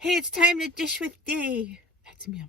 Hey, it's time to dish with Dee. That's me.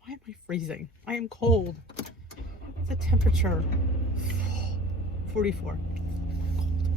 Why am I freezing? I am cold. What's the temperature? 44. Cold.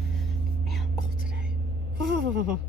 Man, I'm cold today. I'm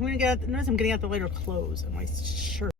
gonna get out. Notice I'm getting out the lighter clothes and my shirt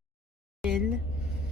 in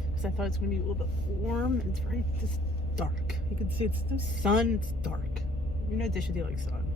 because I thought it's gonna be a little bit warm. And it's very just dark. You can see it's no sun. It's dark. You know, Dish with Dee likes sun.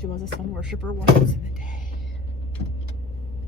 She was a sun worshiper once in the day.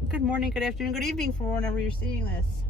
Good morning, good afternoon, good evening for whenever you're seeing this.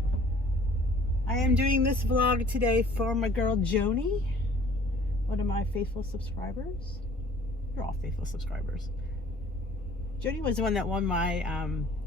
I am doing this vlog today for my girl Joni, one of my faithful subscribers. You're all faithful subscribers. Joni was the one that won my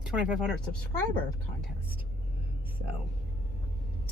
2,500 subscriber contest. So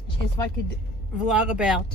she asked if I could vlog about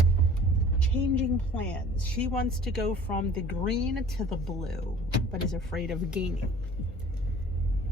changing plans. She wants to go from the green to the blue, but is afraid of gaining.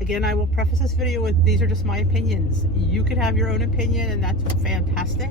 Again, I will preface this video with these are just my opinions. You could have your own opinion, and that's fantastic.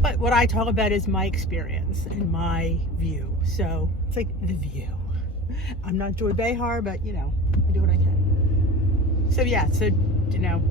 But what I talk about is my experience and my view. So it's like the view. I'm not Joy Behar, but you know, I do what I can. So yeah, so you know,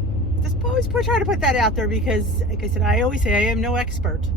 just always try to put that out there because, like I said, I always say I am no expert.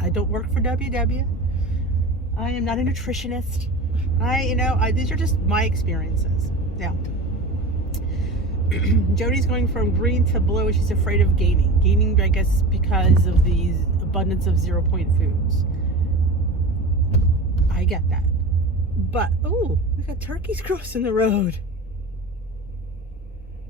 I don't work for WW. I am not a nutritionist. These are just my experiences. Now, Joni's going from green to blue and she's afraid of gaining. Gaining, I guess, because of the abundance of 0-point foods. I get that. But, ooh, we got turkeys crossing the road.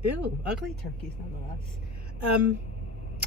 Ooh, ugly turkeys nonetheless.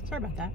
Sorry about that.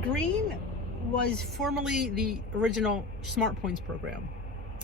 Green was formerly the original Smart Points program.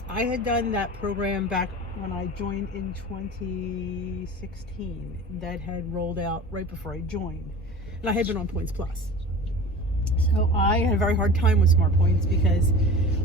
I had done that program back when I joined in 2016. That had rolled out right before I joined. And I had been on Points Plus. So I had a very hard time with Smart Points because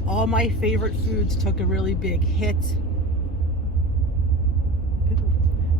all my favorite foods took a really big hit.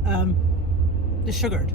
The sugared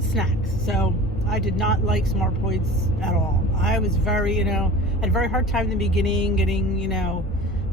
snacks. So I did not like Smart Points at all. I was very, had a very hard time in the beginning getting, my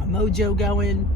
mojo going.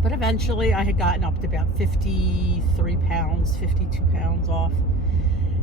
But eventually I had gotten up to about 53 pounds, 52 pounds off.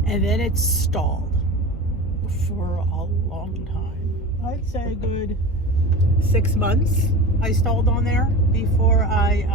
And then it stalled for a long time. I'd say a good 6 months I stalled on there before I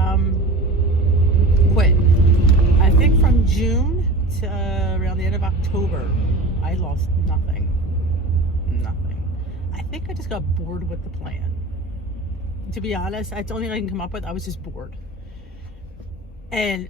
quit. I think from June to around the end of October, I lost nothing. I think I just got bored with the plan. To be honest, that's the only thing I can come up with. I was just bored. And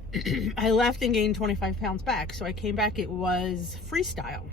I left and gained 25 pounds back. So I came back, it was freestyle.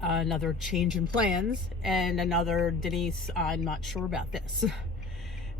Another change in plans and another Denise, I'm not sure about this.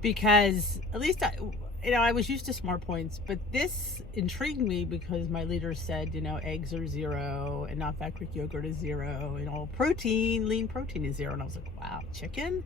Because at least I was used to Smart Points, but this intrigued me because my leader said, eggs are 0 and not-fat Greek yogurt is 0 and all protein, lean protein is 0. And I was like, wow, chicken,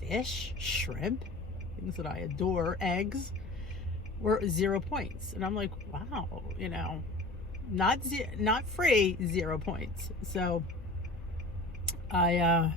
fish, shrimp, things that I adore, eggs, were 0 points. And I'm like, wow, not free, 0 points. So I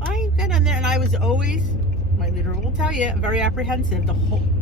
got on there and I was always, my leader will tell you, very apprehensive.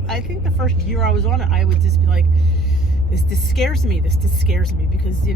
I think the first year I was on it, I would just be like, this scares me because,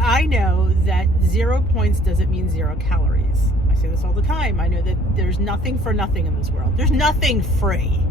I know that 0 points doesn't mean 0 calories. I say this all the time. I know that there's nothing for nothing in this world. There's nothing free.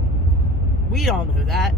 We all know that,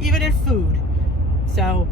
even in food. So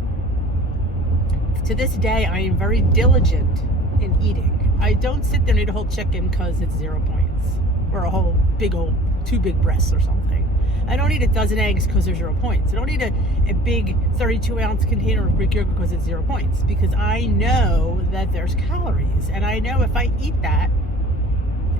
to this day, I am very diligent in eating. I don't sit there and eat a whole chicken because it's 0 points. Or a whole big old 2 big breasts or something. I don't eat a dozen eggs because they're 0 points. I don't eat a big 32-ounce container of Greek yogurt because it's 0 points. Because I know that there's calories. And I know if I eat that,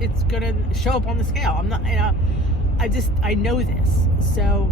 it's going to show up on the scale. I'm not, I know this. So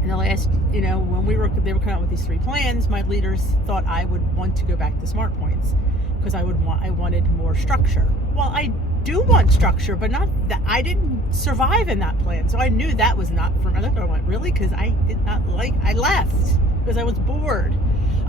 in the last, when they were coming out with these 3 plans, my leaders thought I would want to go back to Smart Points because I wanted more structure. Well, I do want structure, but not that. I didn't survive in that plan, so I knew that was not for me. I went, really? Because I did not I left because I was bored.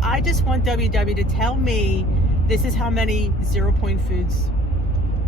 I just want WW to tell me this is how many 0-point foods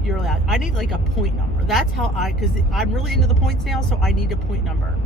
you're allowed. I need like a point number. That's how because I'm really into the points now, so I need a point number.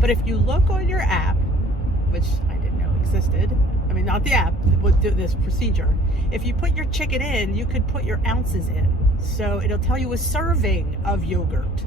But if you look on your app, which I didn't know existed, I mean, not the app, but this procedure. If you put your chicken in, you could put your ounces in. So it'll tell you a serving of yogurt.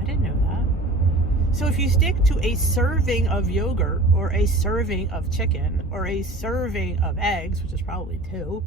I didn't know that. So if you stick to a serving of yogurt or a serving of chicken or a serving of eggs, which is probably 2,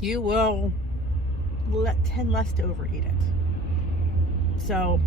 you will tend less to overeat it. So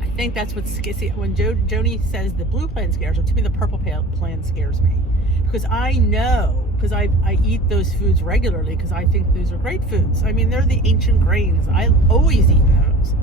I think that's what when Joni says the blue plan scares her, to me the purple plan scares me, because I know, because I eat those foods regularly because I think those are great foods. I mean, they're the ancient grains. I always eat those.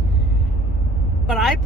But I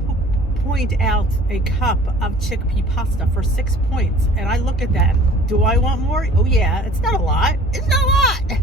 point out a cup of chickpea pasta for 6 points, and I look at that. Do I want more? Oh yeah, it's not a lot. It's not a lot.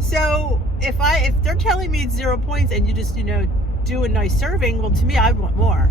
So if they're telling me it's 0 points and you just do a nice serving, well, to me, I want more.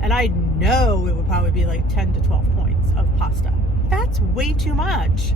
And I know it would probably be like 10 to 12 points of pasta. That's way too much.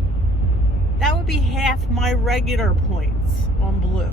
That would be half my regular points on blue.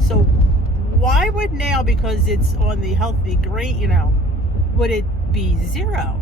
So why would now, because it's on the healthy grain, would it be 0?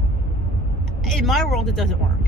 In my world, it doesn't work.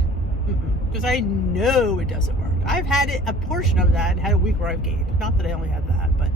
Because I know it doesn't work. I've had a portion of that, and had a week where I've gained. Not that I only had that, but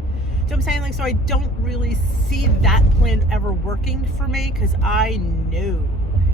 so I'm saying, so I don't really see that plan ever working for me, because I know.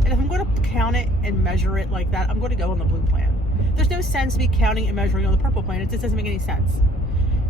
And if I'm going to count it and measure it like that, I'm going to go on the blue plan. There's no sense me counting and measuring on the purple plan. It just doesn't make any sense.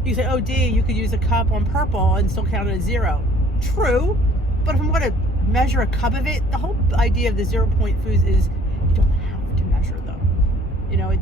You say, oh, D, you could use a cup on purple and still count it as 0. True, but if I'm going to measure a cup of it, the whole idea of the 0 point foods is you don't have to measure them.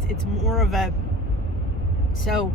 It's more of a, so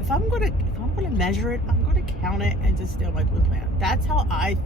if I'm going to measure it, I'm going to count it and just stay on my blue plan. That's how I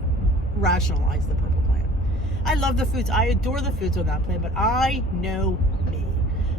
rationalize the purple plan. I love the foods. I adore the foods on that plan, but I know me.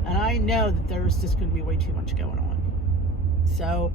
And I know that there's just going to be way too much going on. So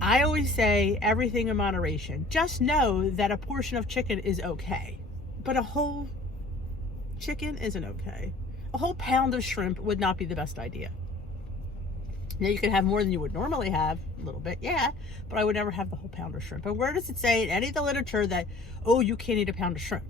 I always say everything in moderation. Just know that a portion of chicken is okay, but a whole chicken isn't okay. A whole pound of shrimp would not be the best idea. Now, you can have more than you would normally have, a little bit, yeah, but I would never have the whole pound of shrimp. And where does it say in any of the literature that, oh, you can't eat a pound of shrimp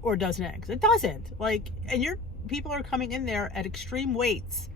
or a dozen eggs? It doesn't. And people are coming in there at extreme weights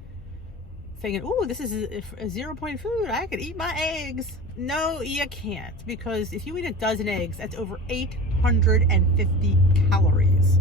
thinking, oh, this is a 0 point food. I could eat my eggs. No, you can't, because if you eat a dozen eggs, that's over 850 calories.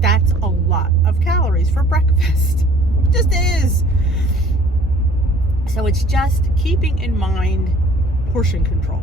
That's a lot of calories for breakfast. It just is. So it's just keeping in mind portion control.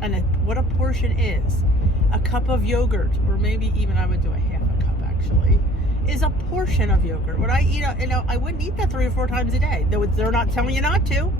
And what a portion is. A cup of yogurt, or maybe even I would do a half a cup actually, is a portion of yogurt. Would I eat I wouldn't eat that 3 or 4 times a day. They're not telling you not to.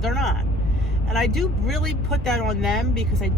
They're not. And I do really put that on them, because I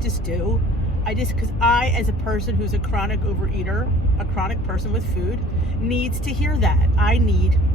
just do. Because I, as a person who's a chronic overeater, a chronic person with food, needs to hear that.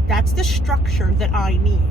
That's the structure that I need.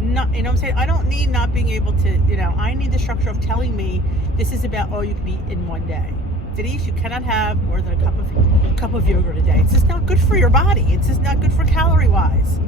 Not, what I'm saying? I don't need not being able to, I need the structure of telling me this is about all you can eat in one day. Denise, you cannot have more than a cup of yogurt a day. It's just not good for your body. It's just not good for calorie-wise.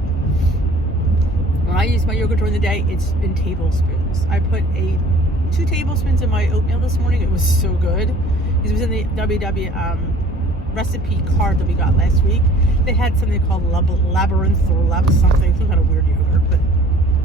When I use my yogurt during the day, it's in tablespoons. I put 2 tablespoons in my oatmeal this morning. It was so good. It was in the WW recipe card that we got last week. They had something called labyrinth or something, some kind of weird yogurt, but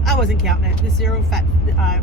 I wasn't counting it. The 0 fat,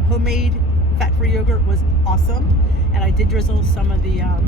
homemade fat-free yogurt was awesome. And I did drizzle some of the, I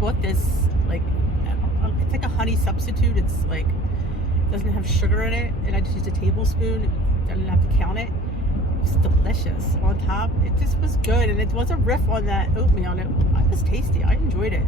bought this, it's like a honey substitute. It's doesn't have sugar in it. And I just used a tablespoon. I didn't have to count it. It was delicious on top. It just was good. And it was a riff on that oatmeal. And it was tasty. I enjoyed it.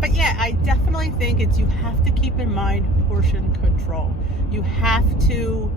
But yeah, I definitely think you have to keep in mind portion control. You have to,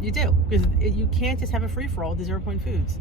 you do, because you can't just have a free-for-all with 0 point foods,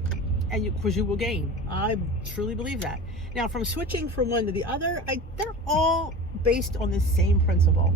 and because you will gain. I truly believe that. Now, from switching from one to the other, they're all based on the same principle.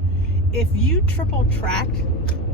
If you triple tracked,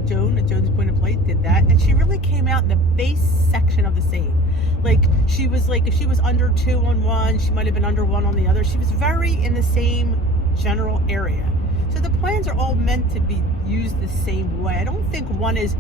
Joan at Joan's Point of Plate did that, and she really came out in the base section of the same. If she was under 2 on one, she might have been under 1 on the other. She was very in the same general area. So the plans are all meant to be used the same way. I don't think one is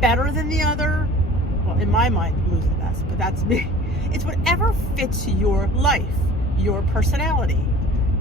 better than the other. Well, in my mind, blue's the best, but that's me. It's whatever fits your life, your personality.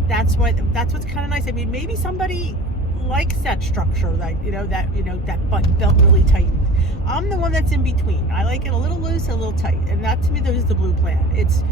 That's what's kind of nice. I mean, maybe somebody likes that structure, that button belt really tightened. I'm the one that's in between. I like it a little loose, a little tight, and that to me, that is the blue plan. It's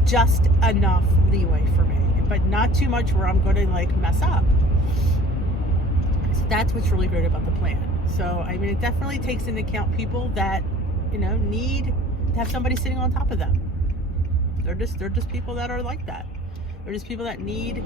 just enough leeway for me, but not too much where I'm going to like mess up. So that's what's really great about the plan. So I mean, it definitely takes into account people that need to have somebody sitting on top of them. They're just people that are like that. They're just people that need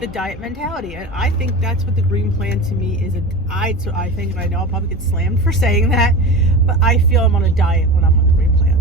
the diet mentality, and I think that's what the green plan to me is. I think, and I know I'll probably get slammed for saying that, but I feel I'm on a diet when I'm on the green plan.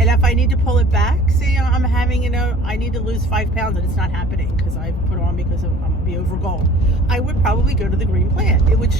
And if I need to pull it back, say I'm having, I need to lose 5 pounds and it's not happening because I put on because I'm gonna be over goal, I would probably go to the green plan. It would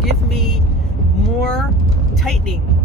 give me more tightening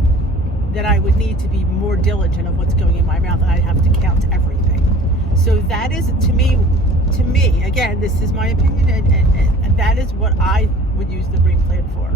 that I would need to be more diligent of what's going in my mouth, and I'd have to count everything. So that is, to me, again, this is my opinion, and that is what I would use the green plan for.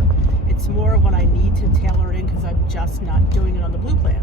It's more of what I need to tailor it in because I'm just not doing it on the blue plan.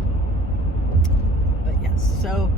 But yes, so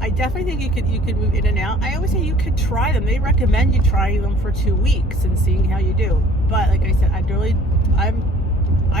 I definitely think you could move in and out. I always say you could try them. They recommend you trying them for 2 weeks and seeing how you do. But like I said, I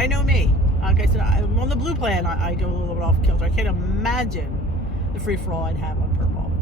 know me. Like I said, I'm on the blue plan. I go a little bit off kilter. I can't imagine the free-for-all I'd have on purple.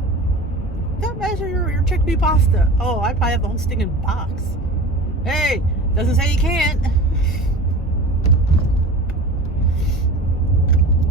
Don't measure your chickpea pasta. Oh, I'd probably have the whole stinking box. Hey, doesn't say you can't.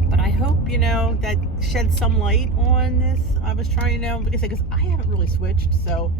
But I hope, that sheds some light on this. I was trying because I haven't really switched, so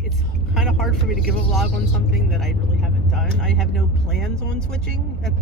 it's kind of hard for me to give a vlog on something that I really haven't done. I have no plans on switching at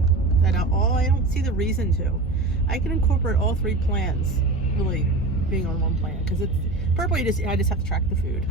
all. I don't see the reason to. I can incorporate all 3 plans, really, being on one plan, because it's purple. I just have to track the food.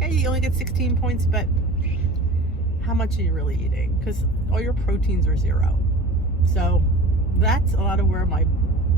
Yeah, you only get 16 points, but how much are you really eating? Because all your proteins are 0. So that's a lot of where my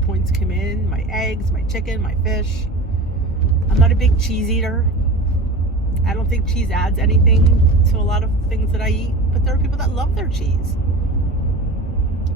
points come in. My eggs, my chicken, my fish. I'm not a big cheese eater. I don't think cheese adds anything to a lot of things that I eat, but there are people that love their cheese.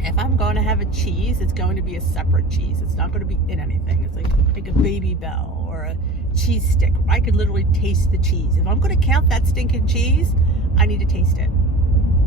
If I'm going to have a cheese, it's going to be a separate cheese. It's not going to be in anything. It's like a Baby Bell or a cheese stick. I could literally taste the cheese. If I'm going to count that stinking cheese, I need to taste it.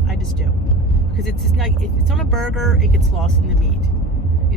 I just do. Because it's just like, if it's on a burger, it gets lost in the meat.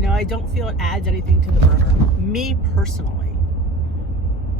I don't feel it adds anything to the burger. Me personally,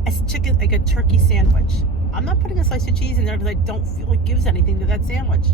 as chicken, like a turkey sandwich, I'm not putting a slice of cheese in there because I don't feel it gives anything to that sandwich.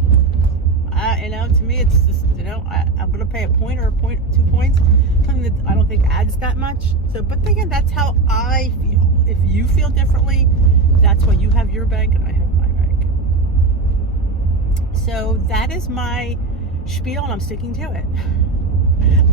To me, it's just, I'm going to pay a point or 2 points, something that I don't think adds that much. So, but again, that's how I feel. If you feel differently, that's why you have your bank and I have my bank. So that is my spiel, and I'm sticking to it.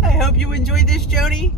I hope you enjoyed this, Joni.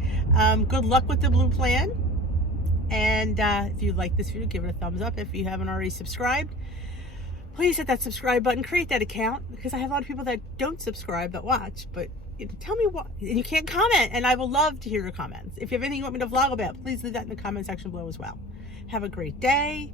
Good luck with the blue plan. And if you like this video, give it a thumbs up. If you haven't already subscribed, please hit that subscribe button, create that account, because I have a lot of people that don't subscribe that watch, but tell me what, and you can't comment, and I will love to hear your comments. If you have anything you want me to vlog about, please leave that in the comment section below as well. Have a great day.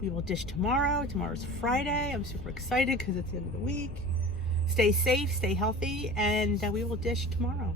We will dish tomorrow. Tomorrow's Friday. I'm super excited because it's the end of the week. Stay safe, stay healthy, and we will dish tomorrow.